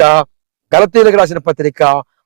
పత్రిక, గలతీయులకు రాసిన పత్రిక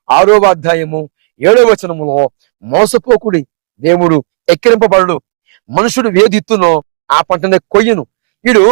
6వ అధ్యాయము 7వ వచనములో మోసపోకుడి, దేవుడు ఎక్కిరింపబడు, మనుషుడు వేదిత్తునో ఆ పంటనే కొయ్యను. వీడు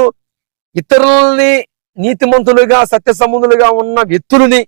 ఇతరులని నీతిమంతులుగా సత్య సంబంధులుగా ఉన్న వ్యక్తులని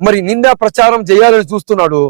మరి నిందా ప్రచారం చేయాలని చూస్తున్నాడు,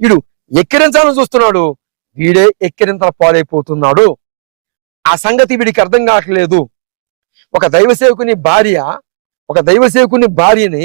వీడు ఎక్కిరించాలని చూస్తున్నాడు, వీడే ఎక్కిరింతల పాలైపోతున్నాడు. ఆ సంగతి వీడికి అర్థం కావట్లేదు. ఒక దైవ సేవకుని భార్యని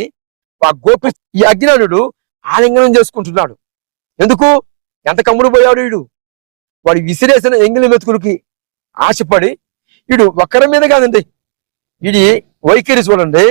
ఆ గోపి ఈ అజ్ఞానుడు ఆలింగనం చేసుకుంటున్నాడు. ఎందుకు? ఎంత కమ్ముడు పోయాడు వీడు. వాడు విసిరేసిన ఎంగిలి మెతుకులకి ఆశపడి, వీడు ఒక్కరి మీద కాదండి, వీడి వైఖరి చూడండి.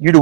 వీడు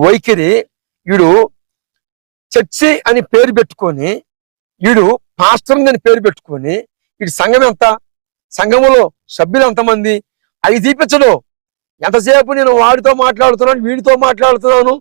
చర్చి అని పేరు పెట్టుకొని, వీడు పాస్టర్ అని పేరు పెట్టుకొని, వీడి సంఘం ఎంత, సంఘములో సభ్యులు ఎంతమంది అవి చూపించడు. ఎంతసేపు నేను వాడితో మాట్లాడుతున్నాను, వీడితో మాట్లాడుతున్నాను,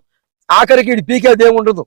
ఆఖరికి వీడి పీకేది ఏముండదు.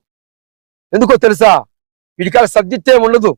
ఎందుకో తెలుసా? వీడికాడ సబ్జెక్ట్ ఏముండదు.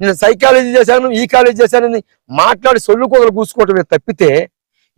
నేను సైకాలజీ చేశాను, ఈ కాలేజీ చేశానని మాట్లాడి సొల్లు కూదలు కూసుకోవటమే తప్పితే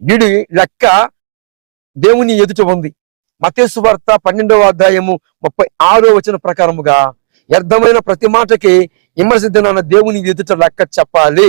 వీడి లెక్క దేవుని ఎదుట ఉంది. మత్తయి సువార్త 12వ అధ్యాయము 36వ వచన ప్రకారముగా వ్యర్థమైన ప్రతి మాటకి విమర్శించిన దేవుని ఎదుట లెక్క చెప్పాలి.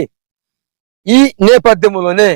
ఈ నేపథ్యంలోనే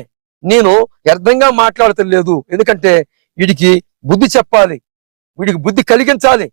నేను వ్యర్థంగా మాట్లాడతలేదు. ఎందుకంటే వీడికి బుద్ధి చెప్పాలి, వీడికి బుద్ధి కలిగించాలి.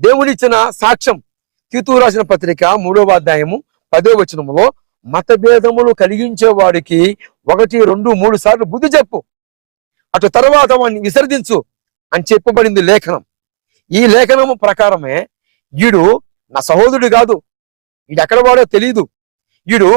దేవునిచ్చిన సాక్ష్యం తీతు రాసిన పత్రిక 3వ అధ్యాయము 10వ వచనములో మతభేదములు కలిగించే వాడికి 1, 2, 3 సార్లు బుద్ధి చెప్పు, అటు తర్వాత వాడిని విసర్జించు అని చెప్పబడింది లేఖనం. ఈ లేఖనము ప్రకారమే వీడు నా సహోదరుడు కాదు, వీడు ఎక్కడ వాడో తెలియదు, వీడు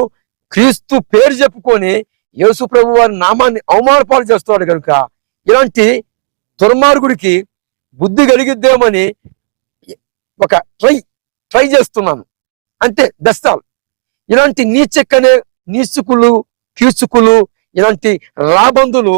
క్రీస్తు పేరు చెప్పుకొని యేసు ప్రభు వారి నామాన్ని అవమానపాలు చేస్తున్నాడు. కనుక ఇలాంటి దుర్మార్గుడికి బుద్ధి కలిగిద్దామని ఒక ట్రై చేస్తున్నాను అంతే, దస్తాలు. ఇలాంటి నీచుకులు కీచుకులు, ఇలాంటి రాబందులు,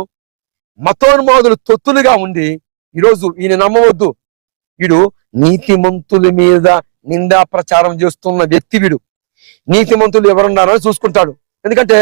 మతోన్మాదులు తొత్తులుగా ఉండి ఈరోజు ఈయన నమ్మవద్దు. వీడు నీతిమంతుల మీద నిందా ప్రచారం చేస్తున్న వ్యక్తి. వీడు నీతిమంతులు ఎవరున్నారో చూసుకుంటాడు. ఎందుకంటే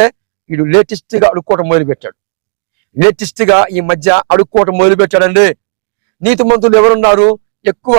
వీడు లేటెస్ట్ గా అడుక్కోవటం మొదలుపెట్టాడు. ఈ మధ్య అడుక్కోవటం మొదలుపెట్టాడండి. నీతిమంతులు ఎవరున్నారు, ఎక్కువ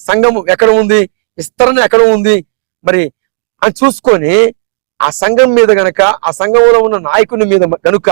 సంఘం ఎక్కడ ఉంది, విస్తరణ ఎక్కడ ఉంది మరి అని చూసుకొని ఆ సంఘం మీద గనక, ఆ సంఘంలో ఉన్న నాయకుని మీద గనుక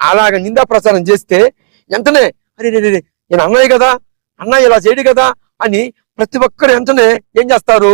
అలాగ నిందా ప్రచారం చేస్తే వెంటనే అరే నేను అన్నయ్య కదా, అన్నయ్య ఇలా చేయడు కదా అని ప్రతి ఒక్కరు వెంటనే ఏం చేస్తారు,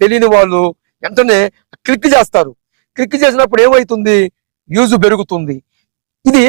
తెలియని వాళ్ళు వెంటనే క్లిక్ చేస్తారు. క్లిక్ చేసినప్పుడు ఏమవుతుంది, యూజ్ పెరుగుతుంది. ఇది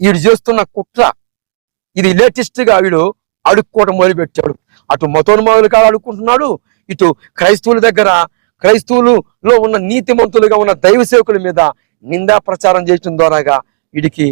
వీడు చేస్తున్న కుట్ర. ఇది లేటెస్ట్ గా వీడు అడుక్కోవడం మొదలుపెట్టాడు. అటు మతోన్మాదులు కాదు అడుక్కుంటున్నాడు, ఇటు క్రైస్తవులలో ఉన్న నీతిమంతులుగా ఉన్న దైవ సేవకుల మీద నిందా ప్రచారం చేయడం ద్వారాగా వీడికి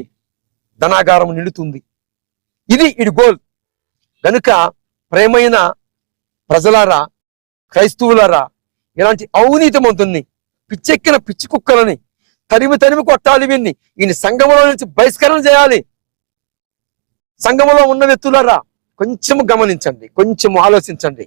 ధనాగారం నిండుతుంది. ఇది వీడి గోల్. కనుక ప్రేమైన ప్రజలారా, క్రైస్తవులారా, ఇలాంటి అవినీతిమంతుల్ని, పిచ్చెక్కిన పిచ్చి కుక్కలని తరిమి కొట్టాలి. ఈయన సంఘములో నుంచి బహిష్కరణ చేయాలి. సంఘములో ఉన్న వ్యక్తులారా కొంచెం గమనించండి, కొంచెం ఆలోచించండి.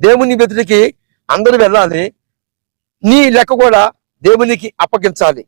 దేవుని ఎదుటికి అందరూ వెళ్ళాలి, నీ లెక్క కూడా దేవునికి అప్పగించాలి.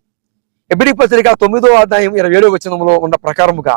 ఎబ్రీ పత్రిక 9వ అధ్యాయం 27వ వచనంలో ఉన్న ప్రకారముగా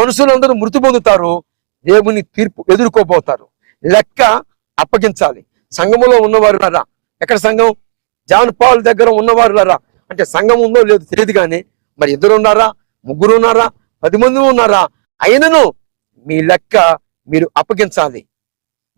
మనుషులందరూ మృతి పొందుతారు, దేవుని తీర్పు ఎదుర్కోబోతారు, లెక్క అప్పగించాలి. సంఘములో ఉన్నవారులారా, ఎక్కడ సంఘం? జాన్ పాల్ దగ్గర ఉన్నవారులారా, అంటే సంఘం ఉందో లేదో తెలియదు కానీ మరి 2 ఉన్నారా, 3 ఉన్నారా, 10 మంది ఉన్నారా, అయినను మీ లెక్క మీరు అప్పగించాలి.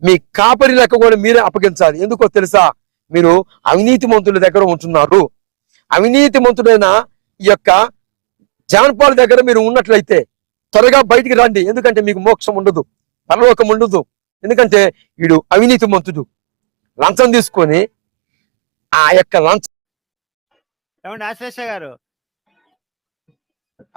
మీ కాపరి లెక్క కూడా మీరే అప్పగించాలి. ఎందుకో తెలుసా? మీరు అవినీతిమంతుల దగ్గర ఉంటున్నారు. అవినీతిమంతుడైన ఈ యొక్క జాన్ పాల్ దగ్గర మీరు ఉన్నట్లయితే త్వరగా బయటికి రండి. ఎందుకంటే మీకు మోక్షం ఉండదు, పరలోకం ఉండదు. ఎందుకంటే వీడు అవినీతిమంతుడు. లంచం తీసుకొని ఆ యొక్క లంచం. ఏమండి ఆశ్లేష గారు?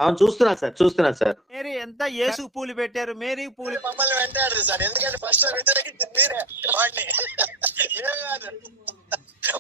అవును, చూస్తున్నా సార్. మేరీ ఎంత యేసు పూలు పెట్టారు, మేరీ పూలు మమ్మల్ని వెంటాడు సార్. ఎందుకంటే ఫస్ట్ వ్యతిరేకించింది మీరే, వాడిని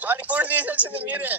వాడి కూడా తీసేసింది మీరే.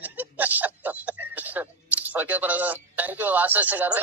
Okay brother, thank you Ashish గారు.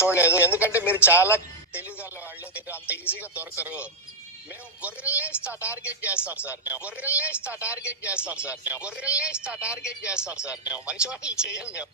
చూడలేదు, ఎందుకంటే మీరు చాలా తెలివిగల వాళ్ళు, మీరు అంత ఈజీగా దొరకరు. మేము గొర్రెల్నే టార్గెట్ చేస్తాం సార్. మేము మంచి వాళ్ళని చేయం. మేము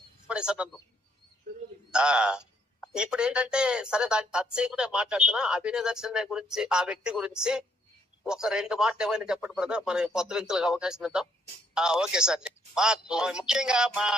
ఇప్పుడు ఏంటంటే సరే దాన్ని టచ్ చేయకుండా మాట్లాడుతున్నా. అభినయ దర్శన గురించి, ఆ వ్యక్తి గురించి ఒక 2 మాటలు ఏమైనా చెప్పండి బ్రదర్. మన కొత్త వ్యక్తులకు అవకాశం ఇద్దాం. Okay sir. ముఖ్యంగా మా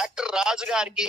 యాక్టర్ రాజు గారికి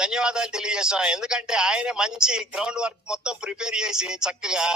ధన్యవాదాలు తెలియజేస్తాం. ఎందుకంటే ఆయన మంచి గ్రౌండ్ వర్క్ మొత్తం ప్రిపేర్ చేసి చక్కగా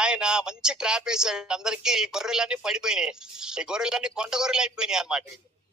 ఆయన మంచి ట్రాప్ వేసాడు. అందరికి ఈ గొర్రెలన్నీ పడిపోయినాయి. ఈ గొర్రెలన్నీ కొండ గొర్రెలు అయిపోయినాయి అన్నమాట.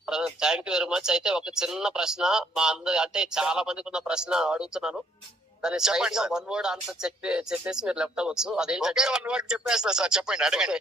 Brother thank you very much. అయితే ఒక చిన్న ప్రశ్న మా అందరి, అంటే చాలా మందికి ఉన్న ప్రశ్న అడుగుతున్నాను. దాన్ని స్ట్రైట్ గా 1 word ఆన్సర్ చెప్పేసి మీరు లెఫ్ట్ అవ్వచ్చు. అదేంటంటే 1 word చెప్పేస్తా సార్. చెప్పండి, అడగండి.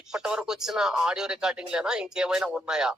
ఇప్పటి వరకు వచ్చిన ఆడియో రికార్డింగ్ లేనా ఇంకేమైనా ఉన్నాయా?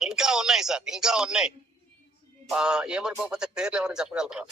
ఇంకా ఉన్నాయి సార్, ఇంకా ఉన్నాయి. ఏమనుకోకపోతే పేర్లు ఎవరైనా చెప్పగలరా?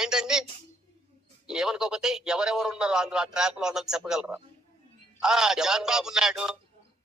ఏంటండి? ఏమనుకోకపోతే ఎవరెవరు ఉన్నారు అందులో, ఆ ట్రాప్ లో ఉన్నది చెప్పగలరా? జాన్ బాబు ఉన్నాడు.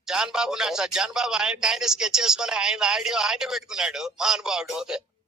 జాన్ బాబు ఉన్నాడు సార్. జాన్ బాబు ఆయన స్కెచ్ చేసుకుని ఆయన ఆడియో ఆయనే పెట్టుకున్నాడు, మహానుభావుడు.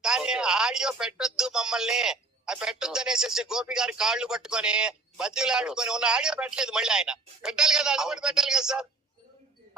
కానీ ఆడియో పెట్టొద్దు మమ్మల్ని, అది పెట్టొద్దు అనేసి గోపి గారి కాళ్ళు పట్టుకొని బతిలాడుకొని ఉన్న ఆడియో పెట్టలేదు. మళ్ళీ ఆయన పెట్టాలి కదా, అది కూడా పెట్టాలి కదా సార్.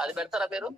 అది పెడతారా మీరు?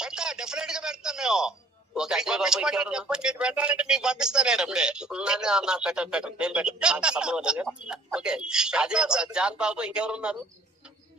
పెడతా, డెఫినెట్ గా పెడతాం మేము. చెప్పండి, పెట్టాలంటే మీకు పంపిస్తాను నేను అప్పుడే. ఓకే, అదే జాన్ బాబు, ఇంకెవరు ఉన్నారు?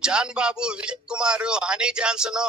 జాన్ బాబు, విజయ్ కుమార్, హనీ జాన్సన్,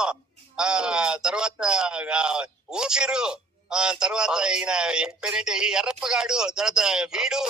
తర్వాత ఓఫిరు, తర్వాత ఈయన పేరేంటి ఈ ఎర్రప్పగాడు, తర్వాత వీడు,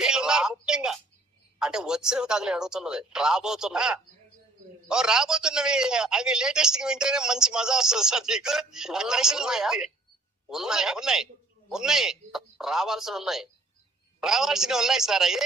వీళ్ళున్నారు ముఖ్యంగా. అంటే వచ్చినవి కాదు నేను అడుగుతున్నది, రాబోతున్నది. రాబోతున్నవి అవి లేటెస్ట్ గా వింటేనే మంచి మజా వస్తుంది సార్ మీకు. ఉన్నాయి రావాల్సిన ఉన్నాయి, రావాల్సినవి ఉన్నాయి సార్. అవి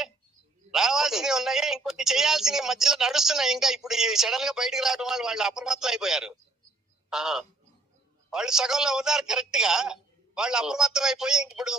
రావాల్సినవి ఉన్నాయి, ఇంకొన్ని చేయాల్సినవి మధ్యలో నడుస్తున్నాయి. ఇంకా ఇప్పుడు సడన్ గా బయటకు రావడం వల్ల వాళ్ళు అప్రమత్తం అయిపోయారు. వాళ్ళు సగంలో ఉన్నారు కరెక్ట్ గా, వాళ్ళు అప్రమత్తం అయిపోయి ఇప్పుడు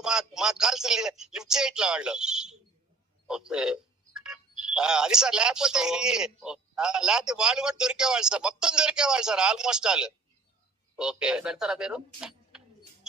మా కాల్స్ లిఫ్ట్ చేయట్లే వాళ్ళు. అది సార్. లేకపోతే వాళ్ళు కూడా దొరికేవాళ్ళు సార్, మొత్తం దొరికేవాళ్ళు సార్, ఆల్మోస్ట్ ఆల్. ఓకే, పెడతారా మీరు?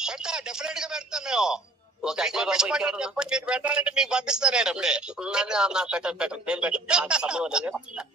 పెడతా, డెఫినెట్ గా పెడతాం మేము. చెప్పండి, పెట్టాలంటే మీకు పంపిస్తాను నేను అప్పుడే.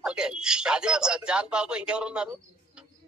ఓకే, అదే జాన్ బాబు, ఇంకెవరు ఉన్నారు?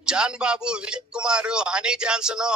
జాన్ బాబు, విజయ్ కుమార్, హనీ జాన్సన్,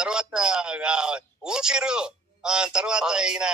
తర్వాత ఓఫిరు, తర్వాత ఈయన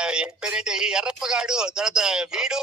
పేరేంటి ఈ ఎర్రప్పగాడు, తర్వాత వీడు,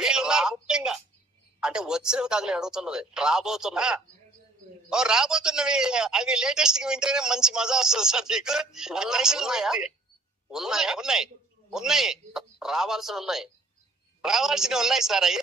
వీళ్ళున్నారు ముఖ్యంగా. అంటే వచ్చినవి కాదు నేను అడుగుతున్నది, రాబోతున్నది. రాబోతున్నవి అవి లేటెస్ట్ గా వింటేనే మంచి మజా వస్తుంది సార్ మీకు. ఉన్నాయి రావాల్సిన ఉన్నాయి, రావాల్సినవి ఉన్నాయి సార్. అవి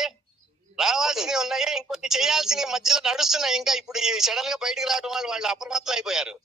రావాల్సినవి ఉన్నాయి, ఇంకొన్ని చేయాల్సినవి మధ్యలో నడుస్తున్నాయి. ఇంకా ఇప్పుడు సడన్ గా బయటకు రావడం వల్ల వాళ్ళు అప్రమత్తం అయిపోయారు.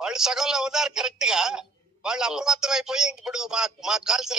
వాళ్ళు సగంలో ఉన్నారు కరెక్ట్ గా, వాళ్ళు అప్రమత్తం అయిపోయి ఇప్పుడు మా కాల్స్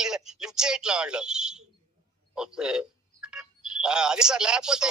లిఫ్ట్ చేయట్లే వాళ్ళు. అది సార్. లేకపోతే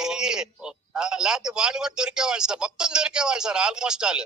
వాళ్ళు కూడా దొరికేవాళ్ళు సార్, మొత్తం దొరికేవాళ్ళు సార్, ఆల్మోస్ట్ ఆల్.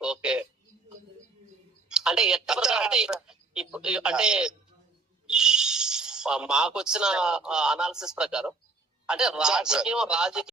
ఓకే, అంటే అంటే ఇప్పుడు అంటే మాకు వచ్చిన అనాలిసిస్ ప్రకారం అంటే రాజకీయం